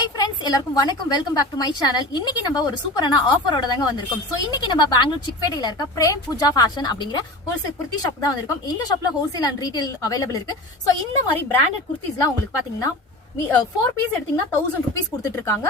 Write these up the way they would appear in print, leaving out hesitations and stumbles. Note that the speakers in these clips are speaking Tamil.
ஹாய் ஃப்ரெண்ட்ஸ், எல்லாருக்கும் வணக்கம். Welcome back to my channel. இன்னைக்கு நம்ம ஒரு சூப்பரான ஆஃபரோட தாங்க வந்திருக்கோம். சோ இன்னைக்கு நம்ம பெங்களூர் சிக்பேட்டையில இருக்க பிரேம் பூஜா ஃபேஷன் அப்படிங்கிற ஹோல்சேல் குர்த்தி ஷாப் தான் வந்திருக்கோம். இந்த ஷாப்ல ஹோல்சேல் அண்ட் ரீட்டைல் அவைலபிள் இருக்கு. சோ இந்த மாதிரி பிராண்டட் குர்த்திஸ்லாம் உங்களுக்கு பாத்தீங்கன்னா 4 பீஸ் எடுத்தீங்கன்னா 1000 rupees கொடுத்துட்டு இருக்காங்க.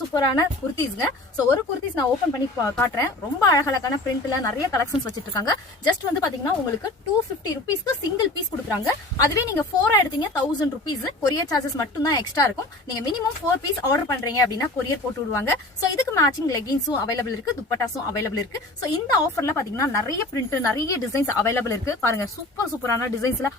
சூப்பரான குர்த்திஸ்ங்க. சோ ஒரு குர்த்திஸ் நான் ஓபன் பண்ணி காட்டுறேன். ரொம்ப அழகழகான பிரிண்ட்ல நிறைய கலெக்ஷன்ஸ் வச்சிட்டு இருக்காங்க. ஜஸ்ட் வந்து பாத்தீங்கன்னா உங்களுக்கு 250 rupeesக்கு சிங்கிள் பீஸ் கொடுக்குறாங்க. அதுவே நீங்க 4 எடுத்தீங்க 1000 rupees. கொரியர் சார்ஜஸ் மட்டும் தான் எக்ஸ்ட்ரா இருக்கும். நீங்க மினிமம் 4 பீஸ் ஆர்டர் பண்றீங்க அப்படின்னா கொரியர் போட்டு விடுவாங்க. சோ இதுக்கு மேட்சிங் லெகின்ஸும் அவைலபிள் இருக்கு, துப்பட்டாஸும் அவைலபிள் இருக்கு. சோ இந்த ஆஃபர்ல பாத்தீங்கன்னா நிறைய பிரிண்ட், நிறைய டிசைன்ஸ் அவைலபிள் இருக்கு. பாருங்க, சூப்பரான டிசைன்ஸ்ல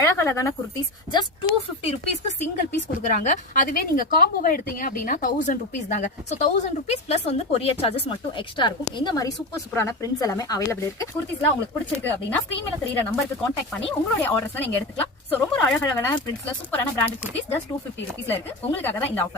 அழகழகான குர்த்திஸ் ஜஸ்ட் 250 rupeesக்கு சிங்கிள் பீஸ் கொடுக்குறாங்க. அதுவே நீங்க காம்போவா எடுத்தீங்க அப்படின்னா 1000 rupees தாங்க. சோ 1000 rupees பிளஸ் வந்து கொரியர் சார்ஜஸ் மட்டும் எக்ஸ்ட்ரா இருக்கும். இந்த மாதிரி சூப்பரான பிரிண்ட்ஸ் எல்லாமே அவைலபிள் இருக்கு. குர்த்திஸ்லாம் உங்களுக்கு பிடிச்சிருக்கு அப்படின்னா ஸ்கிரீன்ல தெரியுற நம்பருக்கு கான்டாக்ட் பண்ணி உங்களுடைய ஆர்டர்ஸ் நீங்க எடுத்துக்கலாம். சோ ரொம்ப அழகழகான பிரிண்ட்ஸ்ல சூப்பரான பிராண்டட் குர்த்திஸ் ஜஸ்ட் 250 rupeesல இருக்கு. உங்களுக்காக தான் இந்த ஆஃபர்.